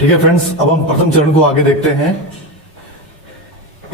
ठीक है फ्रेंड्स, अब हम प्रथम चरण को आगे देखते हैं।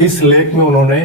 इस लेख में उन्होंने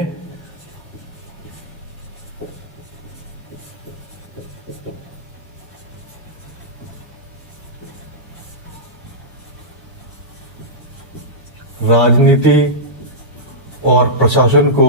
राजनीति और प्रशासन को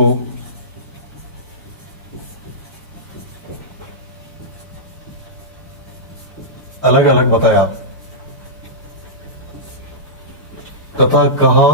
अलग अलग बताया तथा कहा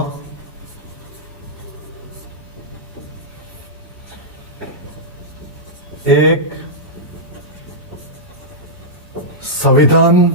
एक संविधान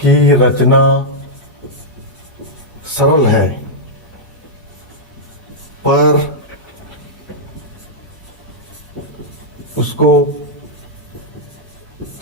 की रचना सरल है, पर उसको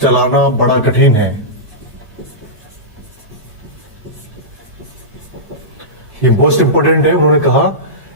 चलाना बड़ा कठिन है। ये मोस्ट इंपोर्टेंट है। उन्होंने कहा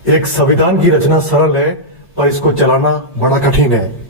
एक संविधान की रचना सरल है, पर इसको चलाना बड़ा कठिन है।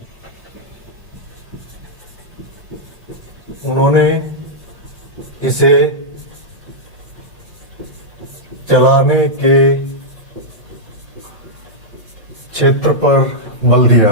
उन्होंने इसे चलाने के क्षेत्र पर बल दिया।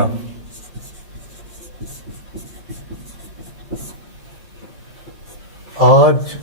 आज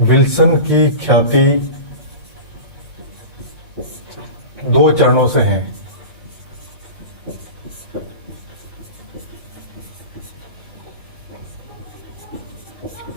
विल्सन की ख्याति 2 चरणों से है।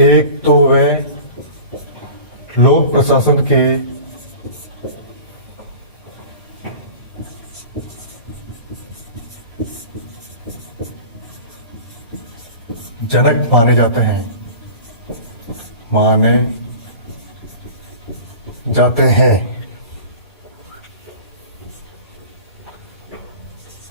एक तो वह लोक प्रशासन के जनक माने जाते हैं।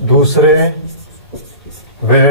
दूसरे वह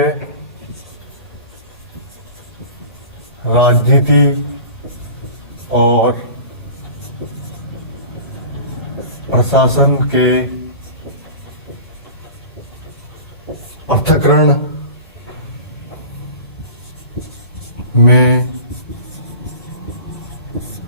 राजनीति और प्रशासन के पृथक्करण में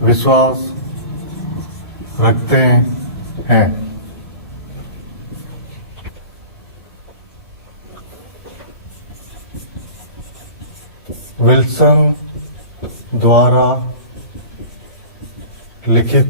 विश्वास रखते हैं। विल्सन द्वारा लिखित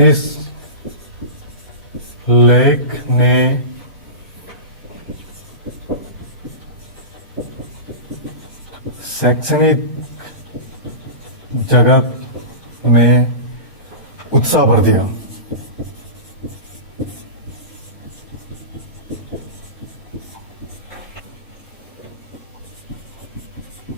इस लेख ने शैक्षणिक जगत में उत्साह भर दिया।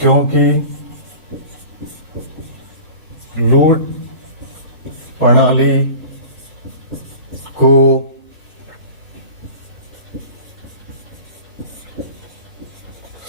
क्योंकि लूट प्रणाली को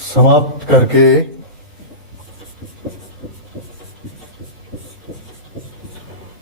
समाप्त करके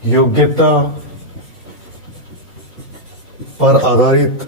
योग्यता पर आधारित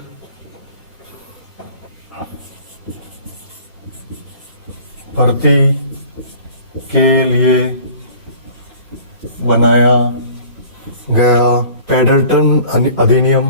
भर्ती के लिए बनाया गया पेडल्टन अधिनियम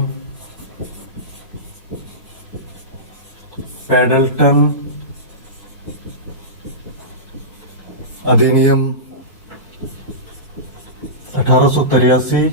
1883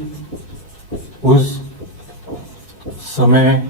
उस समय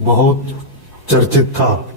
बहुत चर्चित था।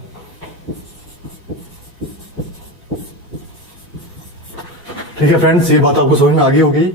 ठीक है फ्रेंड्स, ये बात आपको समझ में आ गई होगी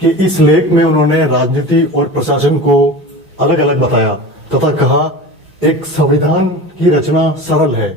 कि इस लेख में उन्होंने राजनीति और प्रशासन को अलग अलग बताया तथा कहा एक संविधान की रचना सरल है,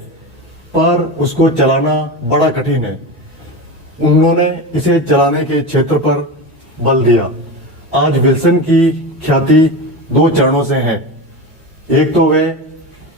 पर उसको चलाना बड़ा कठिन है। उन्होंने इसे चलाने के क्षेत्र पर बल दिया। आज विल्सन की ख्याति 2 चरणों से है। एक तो वे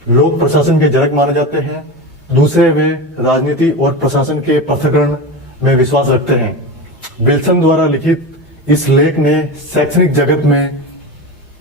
लोक प्रशासन के जनक माने जाते हैं, दूसरे वे राजनीति और प्रशासन के पृथक्करण में विश्वास रखते हैं। विल्सन द्वारा लिखित इस लेख ने शैक्षणिक जगत में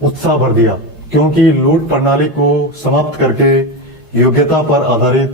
उत्साह भर दिया, क्योंकि लूट प्रणाली को समाप्त करके योग्यता पर आधारित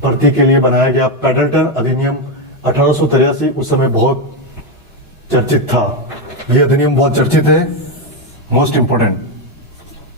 भर्ती के लिए बनाया गया पेडल्टन अधिनियम 1883 उस समय बहुत चर्चित था। यह अधिनियम बहुत चर्चित है, मोस्ट इंपोर्टेंट,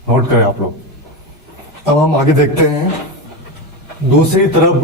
नोट करें आप लोग। अब हम आगे देखते हैं। दूसरी तरफ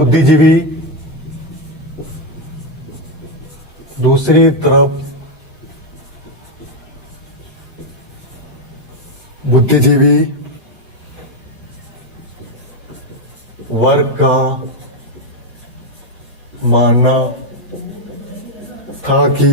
बुद्धिजीवी वर्ग का मानना था कि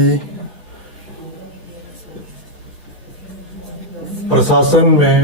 प्रशासन में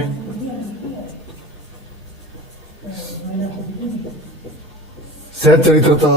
सच्चरित्रता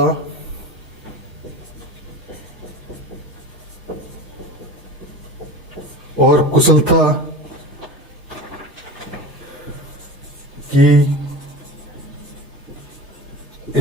और कुशलता की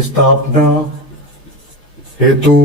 स्थापना हेतु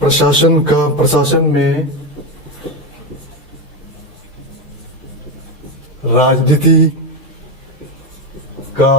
प्रशासन में राजनीति का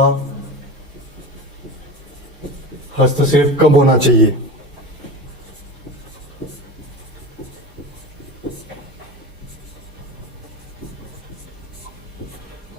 हस्तक्षेप कम होना चाहिए।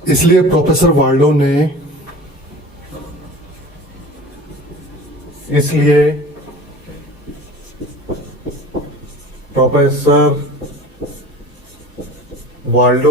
इसलिए प्रोफेसर वाल्डो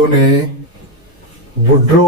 ने वुड्रो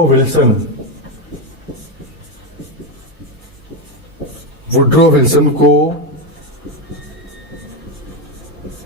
विल्सन को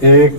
एक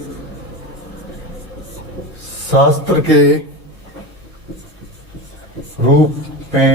शास्त्र के रूप में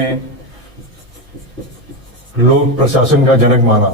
लोक प्रशासन का जनक माना।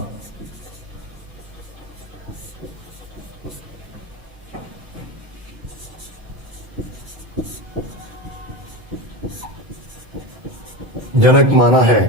है।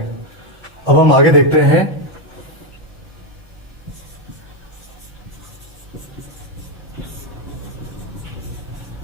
अब हम आगे देखते हैं।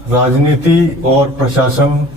राजनीति और प्रशासन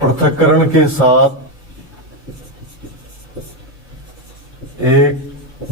पृथक्करण के साथ एक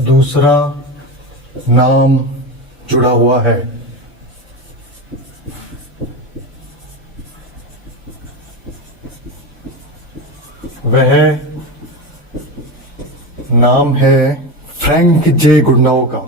दूसरा नाम जुड़ा हुआ है। वह नाम है फ्रैंक जे गुडनाउ का।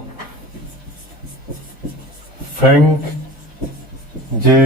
फ्रैंक जे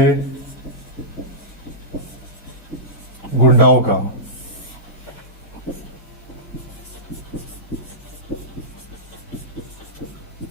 गुडनाउ का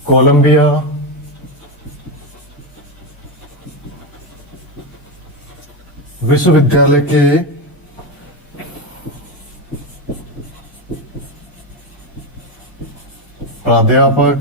कोलंबिया विश्वविद्यालय के प्राध्यापक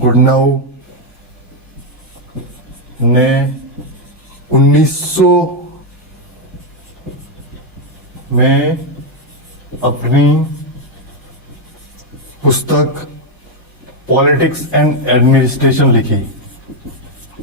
गुडनाउ ने 1900 में अपनी पुस्तक पॉलिटिक्स एंड एडमिनिस्ट्रेशन लिखी।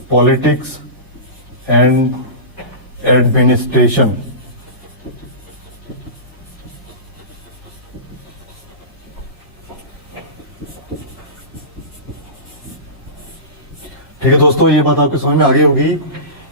Politics and administration. ठीक है दोस्तों, ये बात आपको समझ में आ गई होगी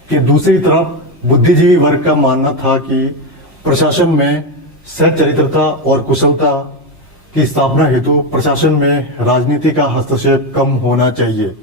कि दूसरी तरफ बुद्धिजीवी वर्ग का मानना था कि प्रशासन में सच्चरित्रता और कुशलता की स्थापना हेतु प्रशासन में राजनीति का हस्तक्षेप कम होना चाहिए।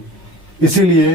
इसीलिए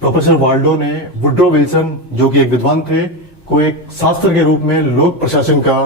प्रोफेसर वाल्डो ने वुड्रो विल्सन, जो कि एक विद्वान थे, को एक शास्त्र के रूप में लोक प्रशासन का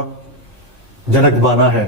जनक माना है।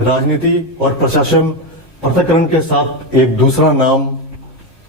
राजनीति और प्रशासन पृथक्करण के साथ एक दूसरा नाम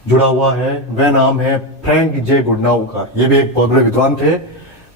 जुड़ा हुआ है, वह नाम है फ्रैंक जे गुडनाउ का। ये भी एक बहुत बड़े विद्वान थे।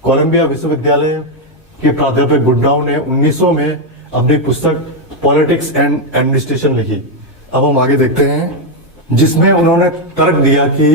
कोलंबिया विश्वविद्यालय के प्राध्यापक गुडनाउ ने 1900 में अपनी पुस्तक पॉलिटिक्स एंड एडमिनिस्ट्रेशन लिखी। अब हम आगे देखते हैं, जिसमें उन्होंने तर्क दिया कि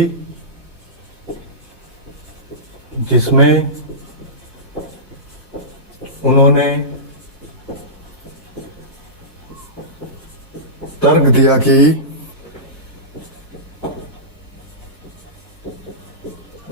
तर्क दिया कि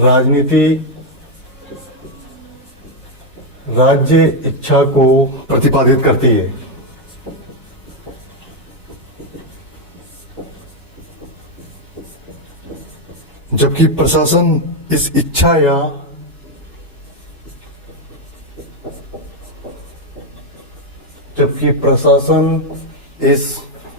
राजनीति राज्य इच्छा को प्रतिपादित करती है, जबकि प्रशासन इस इच्छा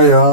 या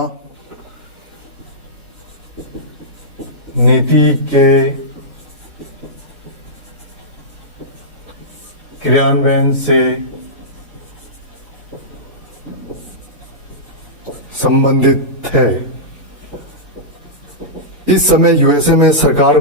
नीति के क्रियान्वयन से संबंधित है। इस समय यूएसए में सरकार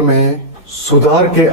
में सुधार के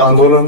आंदोलन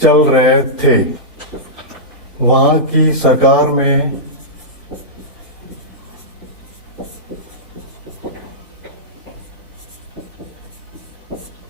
चल रहे थे। वहां की सरकार में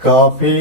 काफी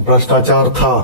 भ्रष्टाचार था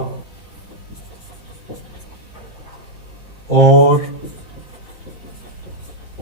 और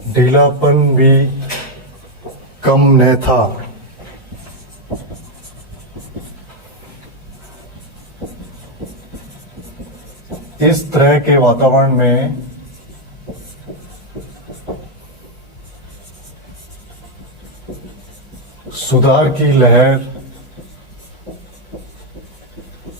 ढीलापन भी कम न था। इस तरह के वातावरण में सुधार की लहर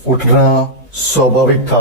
उठना स्वाभाविक था।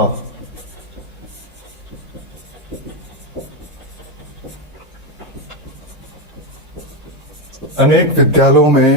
अनेक विद्यालयों में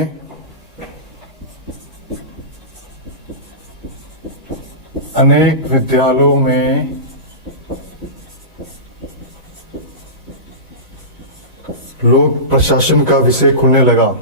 लोक प्रशासन का विषय खुलने लगा।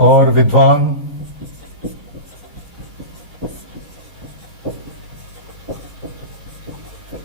और विद्वान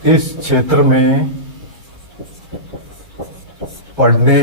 इस क्षेत्र में पढ़ने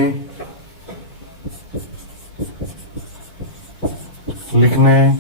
लिखने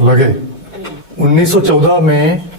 लगे। 1914 में,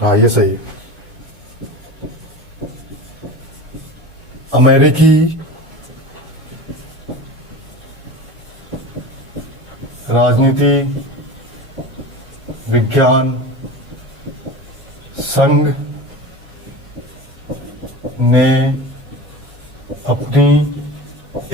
हाँ ये सही है, अमेरिकी राजनीति विज्ञान संघ ने अपनी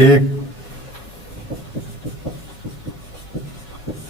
एक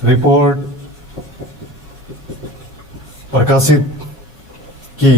रिपोर्ट प्रकाशित की।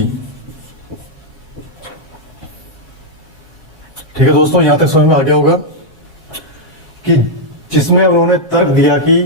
ठीक है दोस्तों, यहां तक समझ में आ गया होगा कि जिसमें उन्होंने तर्क दिया कि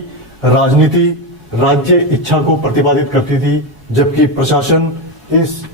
राजनीति राज्य इच्छा को प्रतिपादित करती थी, जबकि प्रशासन इस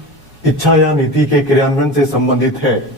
इच्छा या नीति के क्रियान्वयन से संबंधित है।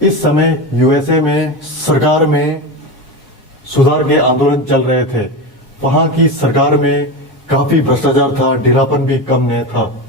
इस समय यूएसए में सरकार में सुधार के आंदोलन चल रहे थे। वहां की सरकार में काफी भ्रष्टाचार था, ढीलापन भी कम नहीं था।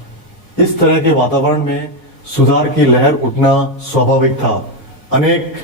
इस तरह के वातावरण में सुधार की लहर उठना स्वाभाविक था। अनेक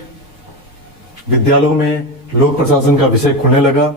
विद्यालयों में लोक प्रशासन का विषय खुलने लगा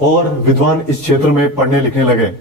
और विद्वान इस क्षेत्र में पढ़ने लिखने लगे।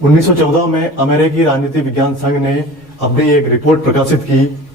1914 में अमेरिकी राजनीति विज्ञान संघ ने अपनी एक रिपोर्ट प्रकाशित की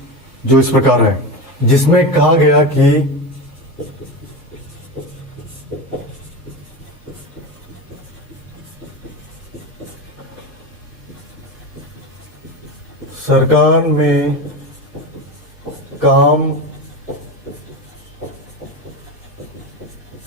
जो इस प्रकार है, जिसमें कहा गया कि सरकार में काम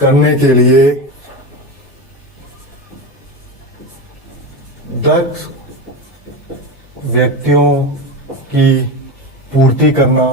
करने के लिए दक्ष व्यक्तियों की पूर्ति करना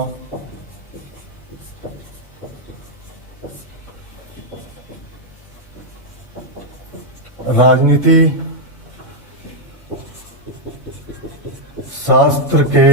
राजनीति शास्त्र के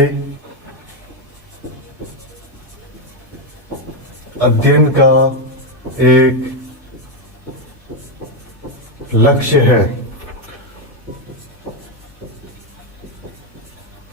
अध्ययन का एक लक्ष्य है।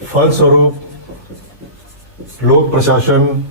फलस्वरूप लोक प्रशासन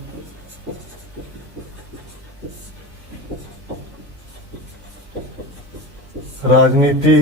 राजनीति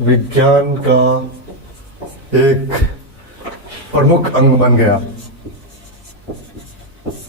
विज्ञान का एक प्रमुख अंग बन गया।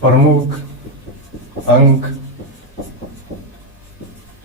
प्रमुख अंग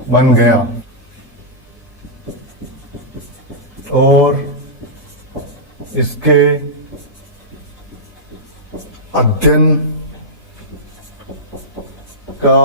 बन गया और इसके अध्ययन का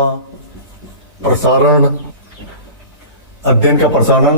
प्रसारण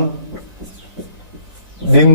दिन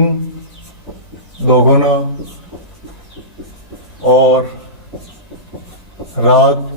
दोगुना और रात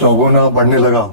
चौगुना बढ़ने लगा।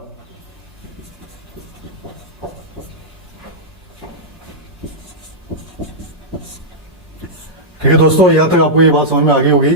ठीक है दोस्तों, यहां तक आपको ये बात समझ में आ गई होगी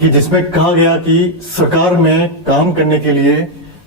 कि जिसमें कहा गया कि सरकार में काम करने के लिए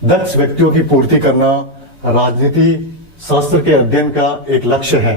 दक्ष व्यक्तियों की पूर्ति करना राजनीति शास्त्र के अध्ययन का एक लक्ष्य है।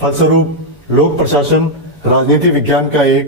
फलस्वरूप लोक प्रशासन राजनीति विज्ञान का एक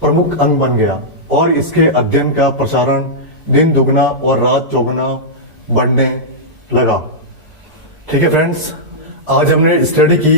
प्रमुख अंग बन गया और इसके अध्ययन का प्रसारण दिन दुगना और रात चौगुना बढ़ने लगा। ठीक है फ्रेंड्स, आज हमने स्टडी की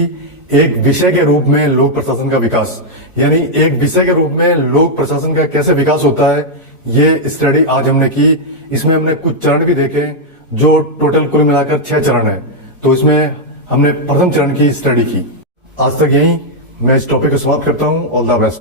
एक विषय के रूप में लोक प्रशासन का विकास, यानी एक विषय के रूप में लोक प्रशासन का कैसे विकास होता है, ये स्टडी आज हमने की। इसमें हमने कुछ चरण भी देखे जो टोटल कुल मिलाकर 6 चरण है। तो इसमें हमने प्रथम चरण की स्टडी की। आज तक यही मैं इस टॉपिक को समाप्त करता हूं। All the best.